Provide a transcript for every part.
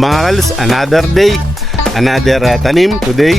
Mga kalos, another day, another tanim today.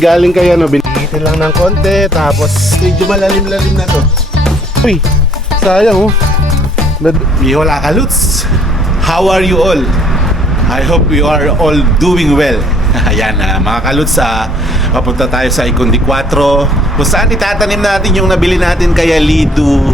Galing kayo, no? Binihitin lang ng konti, tapos medyo malalim-lalim na to. Uy, sayang oh. Wala ka, Lutz. How are you all? I hope you are all doing well. Ayan, mga kaluts, papunta tayo sa Ikundi 4, kung saan itatanim natin yung nabili natin kay Lidu.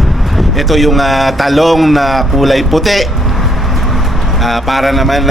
Ito yung talong na kulay puti, para naman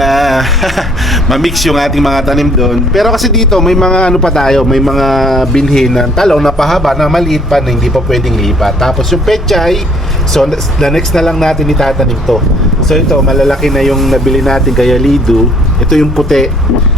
ma-mix yung ating mga tanim doon. Pero kasi dito may mga ano pa tayo, may mga binhi ng talong na pahaba na maliit pa na hindi pa pwedeng lipat. Tapos yung pechay, so the next na lang natin itatanim to. So ito, malalaki na yung nabili natin kay Lidu. Ito yung puti.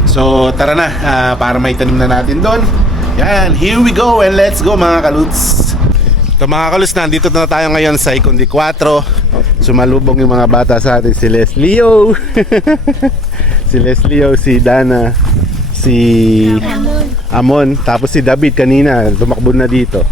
So tara na, para may tanim na natin doon. Yan, here we go and let's go mga kaluts. Ito mga kaluts, nandito na tayo ngayon sa Ikundi 4. Sumalubong yung mga bata sa atin, si Leslio. Si Leslio, si Dana, si Amon, tapos si David kanina, tumakbo na dito.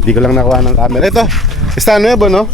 Hindi ko lang nakuha ng camera. Ito, está nuevo, no?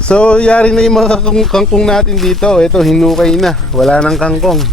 So, yari na yung mga kangkong natin dito. Ito, hinukay na. Wala nang kangkong.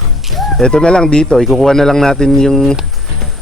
Ito na lang dito. Ikukuha na lang natin yung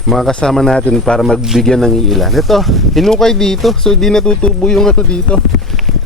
mga kasama natin para magbigyan ng ilan. Ito, hinukay dito. So, di natutubo yung ano dito.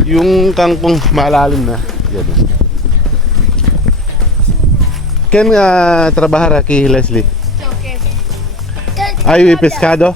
Yung kangkong malalim na. Yan. Ken trabajar aquí, Leslie? Hay pescado?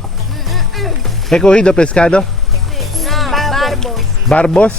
He cogido pescado? No, barbos. ¿Barbos?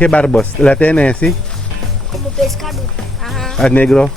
¿Qué barbos? ¿La tiene así? Como pescado. Ajá. Negro?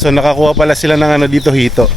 So nakakuha pala sila ng ano dito, hito.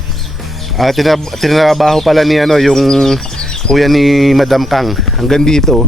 Tinatrabaho pala ni ano, yung kuya ni Madam Kang. Hanggang dito.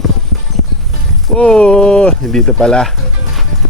Oh, dito pala.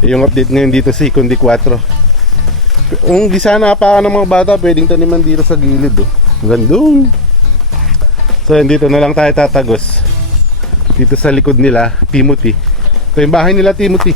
Yung update ngayon dito sa Ikundi 4. Kung di sana pa ng mga bata, pwedeng taniman dito sa gilid, oh. Hanggang doon. So dito na lang tayo tatagos. Dito sa likod nila, Timothy. Ito yung bahay nila, Timothy.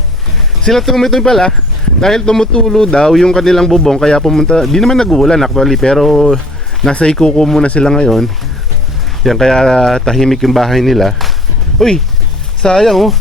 Sila tumituloy pala dahil tumutulo daw yung kanilang bubong, kaya pumunta. Di naman nag-uulan actually, pero nasa ikuko muna sila ngayon. Yan, kaya tahimik yung bahay nila. Uy, sayang oh.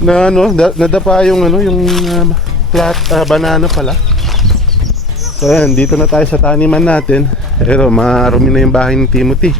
Nadapa yung ano, yung banana pala. So yan, dito na tayo sa taniman natin. Pero marumi na yung bahay ni Timothy.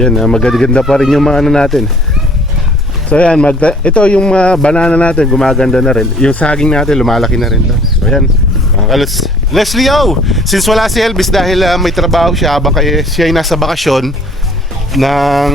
Yan, magaganda pa rin yung mga ano natin. So yan, ito yung banana natin, gumaganda na rin. Yung saging natin, lumalaki na rin. So yan, mga kaluts. Leslie, since wala si Elvis dahil may trabaho siya habang siya ay nasa bakasyon ng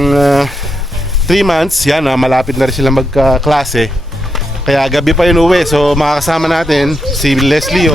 3 months, yan, malapit na rin sila magkaklase. Kaya gabi pa yun uwi. So makakasama natin si Leslie,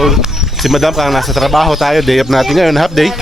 si Madam Kang, nasa trabaho tayo. Day off natin ngayon, half day.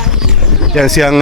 Yan siyang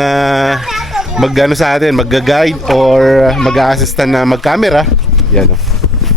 mag-ano sa atin, mag-guide or mag-a-assistant na mag-camera. Yan o.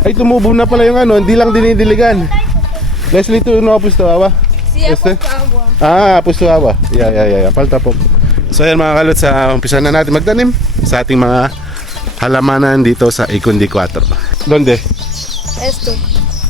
Ay, tumubo na pala yung ano, hindi lang dinidiligan. Leslie, ito no apusto awa? Sí, apuesto agua. Apusto awa. Yeah. Palta po. So yan mga kalot, umpisa na natin magtanim sa ating mga halamanan dito sa Ikundi 4. Donde? Esto.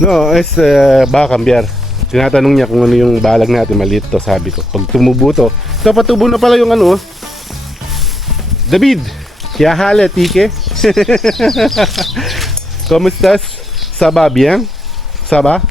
No, va a cambiar. Tinatanong niya kung ano yung balag natin, maliit to, sabi ko. Pag tumubo to, ito patubo na pala yung ano. David, kya hale, tike? ¿Cómo estás? ¿Ça va bien? ¿Ça va?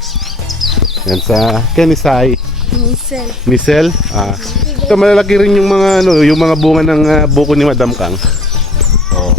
Yan sa Kenisay. Michelle. Ito malalaki rin yung mga ano, yung mga bunga ng buko ni Madam Kang. Oh.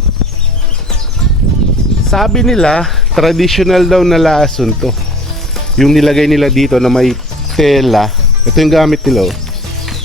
Sabi nila, traditional daw na lason to. Yung nilagay nila dito na may tela. Ito yung gamit nila.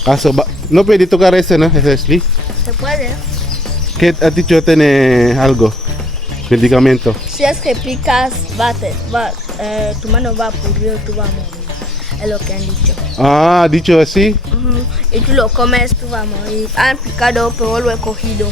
Kaso no pwede to karese, no, Leslie? Se puede. ¿Qué a ti yo tiene algo? Medicamento. Si es que picas, tu mano va a pudrir, tú vas a morir. Es lo que han dicho. Dicho así. Y tú lo comes, tú vas a morir. Han picado, pero lo he cogido.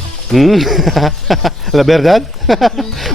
La verdad?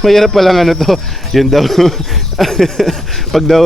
Mahirap palang ano to. Yun daw. Pag daw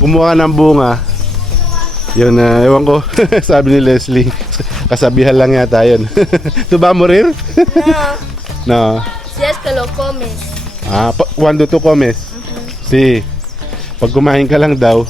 kumuha ng bunga, yun, ewan ko. Sabi ni Leslie, kasabihan lang yata yun. Tu ba morir? No. No. Si es que lo comes. Cuando tú comes? Si. Pag kumain ka lang daw,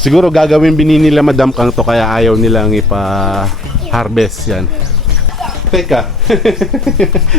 siguro gagawin binili nila Madam Kang to, kaya ayaw nilang ipa-harvest yan. Teka.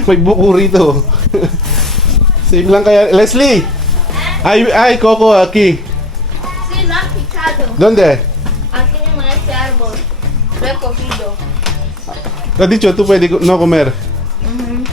May buko rito. Same lang kaya. Leslie! Ay, Coco, aquí. Sí, lo han picado. ¿Dónde? Aquí en este árbol. Lo he cogido. Te ha dicho, tú puedes no comer.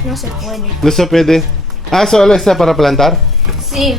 No se puede. No se puede. Ah, solo está para plantar? Sí,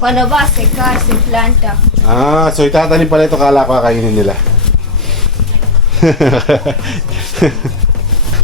cuando va a secar se planta. Ah, so itatanim pala ito, kala ko kakainin nila.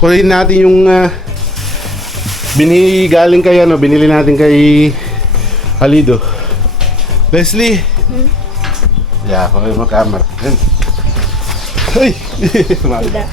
Kunin natin yung galing kay binili natin kay Alido. Leslie. Yeah, kunin mo camera. Yan. Ay! Sumali. Mira.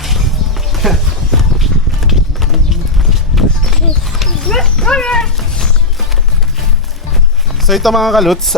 So ito mga kaluts,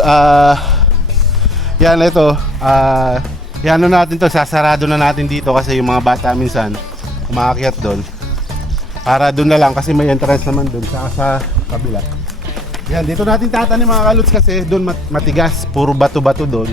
yan ito, yan natin to, sasarado na natin dito kasi yung mga bata minsan umaakyat doon. Para doon na lang kasi may entrance naman doon sa kabila. Yan, dito natin tatanim mga kaluts kasi doon matigas, puro bato-bato doon.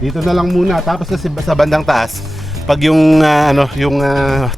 Dito na lang muna, tapos sa bandang taas, pag yung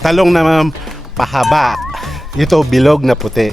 talong na pahaba, ito bilog na puti.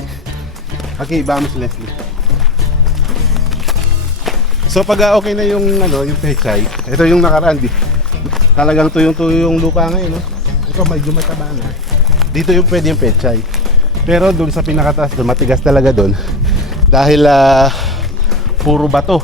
Okay, vamos Leslie. So pag okay na yung yung pechay, ito yung nakaraan talagang tuyong-tuyo yung lupa ngayon, no? Ito medyo mataba na. Dito yung pwede yung pechay. Pero doon sa pinakataas doon, matigas talaga doon. Dahil puro bato.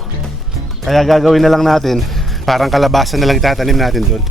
Kaya gagawin na lang natin, parang kalabasan na lang itatanim natin doon.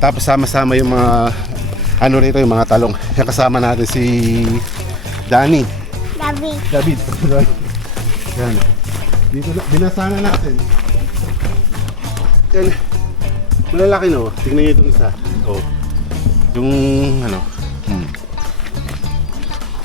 Tapos sama-sama yung mga rito, yung mga talong. Yan kasama natin si Danny. David. Yan. Dito na, binasangan natin. Yan. Malalaki no. Tingnan nyo itong isa. Oh. Yung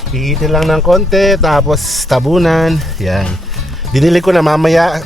Hihitin lang ng konti, tapos tabunan. Yan. Dinilig ko na mamaya.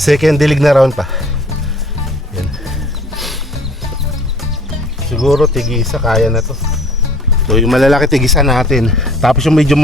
Second dilig na round pa. Yan. Siguro tigisa kaya na to. So yung malalaki tigisa natin. Tapos yung medyo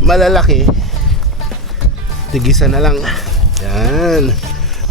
malalaki, tigisa na lang. Yan.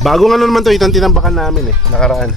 Bagong naman to, itong tinambakan namin nakaraan.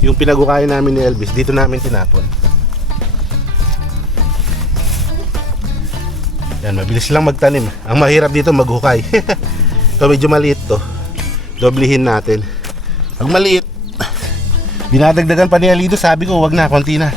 Yung pinagukain namin ni Elvis, dito namin tinapon. Yan, mabilis lang magtanim. Ang mahirap dito maghukay. Ito medyo maliit to. Doblihin natin. Pag maliit, dinadagdagan pa ni Alido, sabi ko wag na, konti na.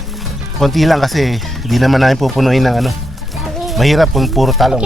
Konti lang kasi hindi naman namin pupunuin ng mahirap kung puro talong.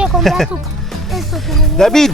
David!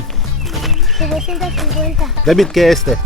750. David, ¿qué es este?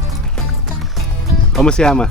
¿Cómo se llama?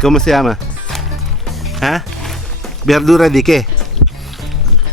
¿Cómo se llama? ¿Ah? ¿Verdura de qué?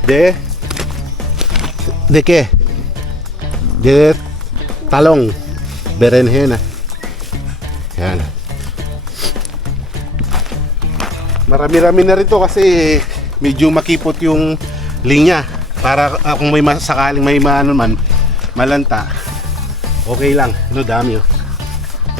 ¿De qué? De talong. Berenjena. Yan. Marami-rami na rito kasi medyo makipot yung linya. Para kung may sakaling may malanta, okay lang. Dami oh.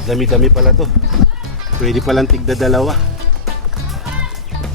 Dami-dami pala to. Pwede palang tigda dalawa.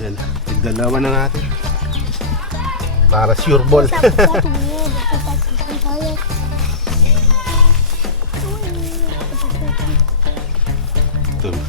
Yan, tigda dalawa na natin. Para sure ball. Ito,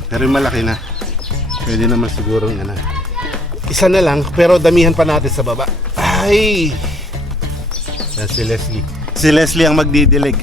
pero yung malaki na. Pwede naman siguro isa na lang, pero damihan pa natin sa baba. Ay! Yan si Leslie. Si Leslie ang magdidilig.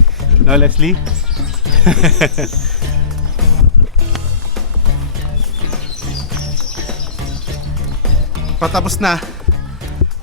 No, Leslie? Patapos na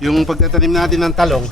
yung pagtatanim natin ng talong.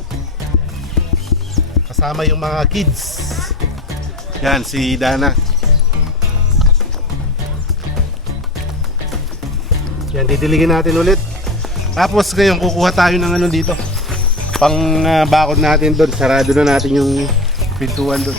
Kasama yung mga kids. Yan, si Dana. Yan, didiligin natin ulit. Tapos ngayon kukuha tayo ng dito. Pang bakod natin doon. Sarado na natin yung pintuan doon.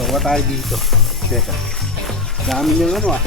So, kuha tayo dito. Teka. Dami niyang Wala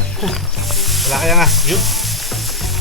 kaya nga. Yun.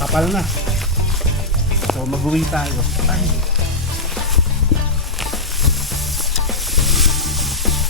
Kapal na. So, mag-uwi tayo. Ay.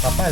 Kapal.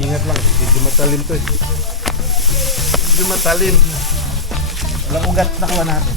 Ingat lang. Medyo matalim to Medyo matalim. Walang ugat na kuha natin.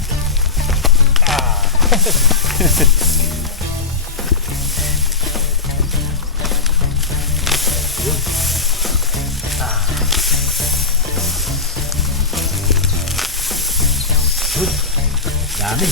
Dami.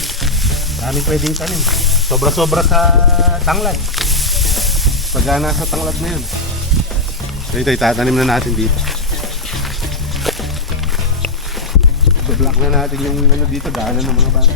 Daming pwedeng tanim. Sobra-sobra sa tanglad. Pagka nasa tanglad na yun. So ito, itatanim na natin dito. I-block na natin yung ano dito, daanan ng mga bata.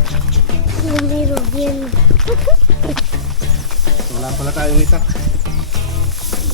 So, wala pala tayong itak.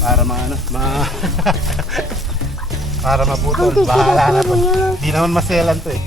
Para para maputol. Bahala na po. Di naman maselan to eh.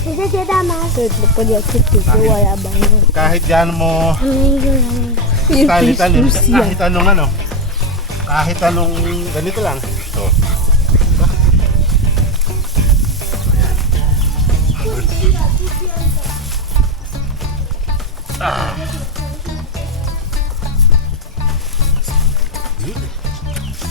Lupa dia kecil tua ya bang. Kahit yan mo talit-talit, kahit anong ganito lang. So,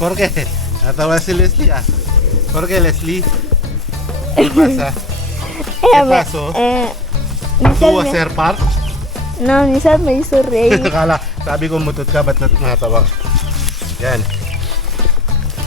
¿Por qué? Natawa si Leslie ah. ¿Por qué Leslie? ¿Qué pasa? ¿Qué pasó? ¿Tú a hacer part? No, Nisa me hizo reír. Akala, sabi ko mutot ka, ba't natawa? Yan.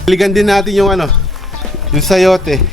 Ligan din natin yung ano, yung sayote.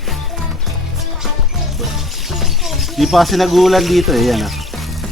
Di pa kasi nagulan dito eh, yan ah.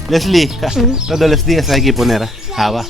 Leslie, todo los días hay que poner hawa.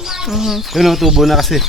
Yun ang tubo na kasi.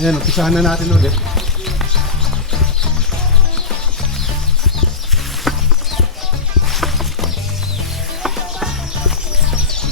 Ayan, umpisahan na natin ulit.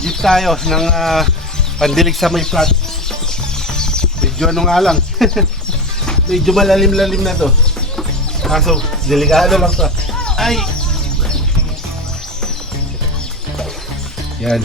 Jeep tayo ng pandilig sa may flat. Medyo ano nga lang. Medyo malalim-lalim na to. Kaso, delikado lang to. Ay! Yan.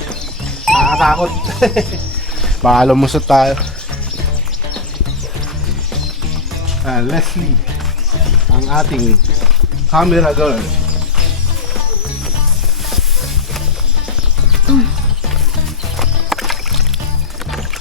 Nakakatakot. Baka lumusot tayo. Leslie, ang ating camera girl.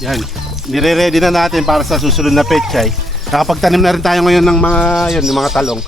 Yan, nire-ready na natin para sa susunod na pechay. Nakapagtanim na rin tayo ngayon ng mga, yun, ng mga talong.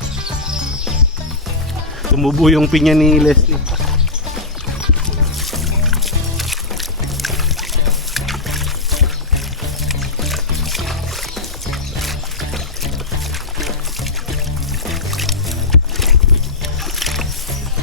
Tumubo yung pinya ni Leslie.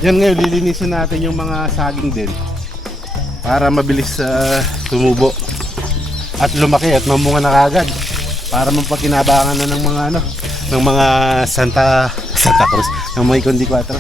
Yan ngayon, lilinisin natin yung mga saging din para mabilis tumubo at lumaki at mamunga na kagad para mapakinabangan na ng mga ano, ng mga Santa Cruz, ng mga Ikondi 4.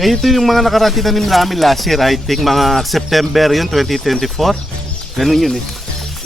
Eh, ito yung mga nakarati tanim namin last year, I think mga September yun, 2024. Ganun yun eh.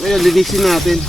Ngayon, linisin natin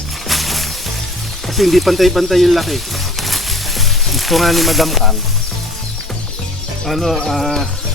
kasi hindi pantay-pantay yung laki. Gusto nga ni Madam Kang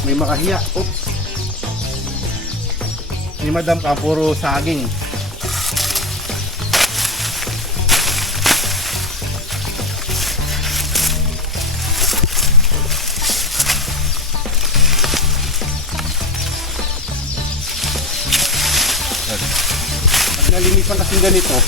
may makahiya. Oops. Ni Madam Kang puro saging. Pag nalinisan kasi ganito,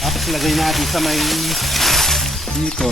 tapos lagay natin sa may dito.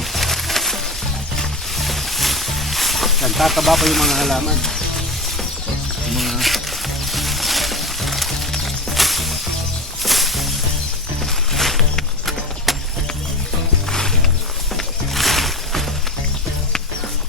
Yan, tataba pa yung mga halaman. Yung mga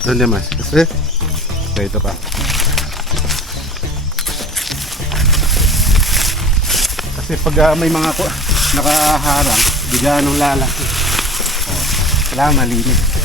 doon naman. Kasi ito pa. Kasi pag may mga nakaharang, di ganong lalaki. Kailangan malinis.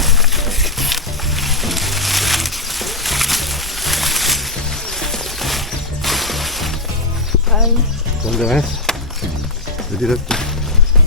Ganda nga.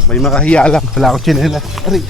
May makahiya lang. Wala akong chinela. Aray.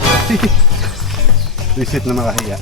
Visit na makahiya.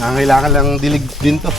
Nangailangan lang dilig din to.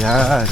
Yan.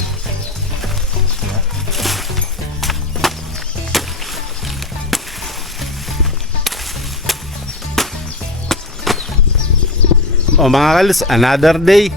O mga kalos, another day,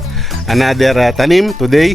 another tanim today.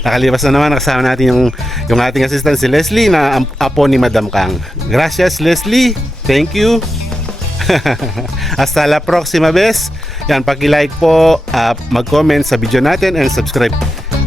Nakalipas na naman, kasama natin yung ating assistant si Leslie na apo ni Madam Kang. Gracias Leslie, thank you. Hasta la próxima vez. Yan, paki-like po, mag-comment sa video natin and subscribe.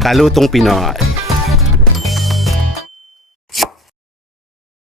Kalutong Pinoy.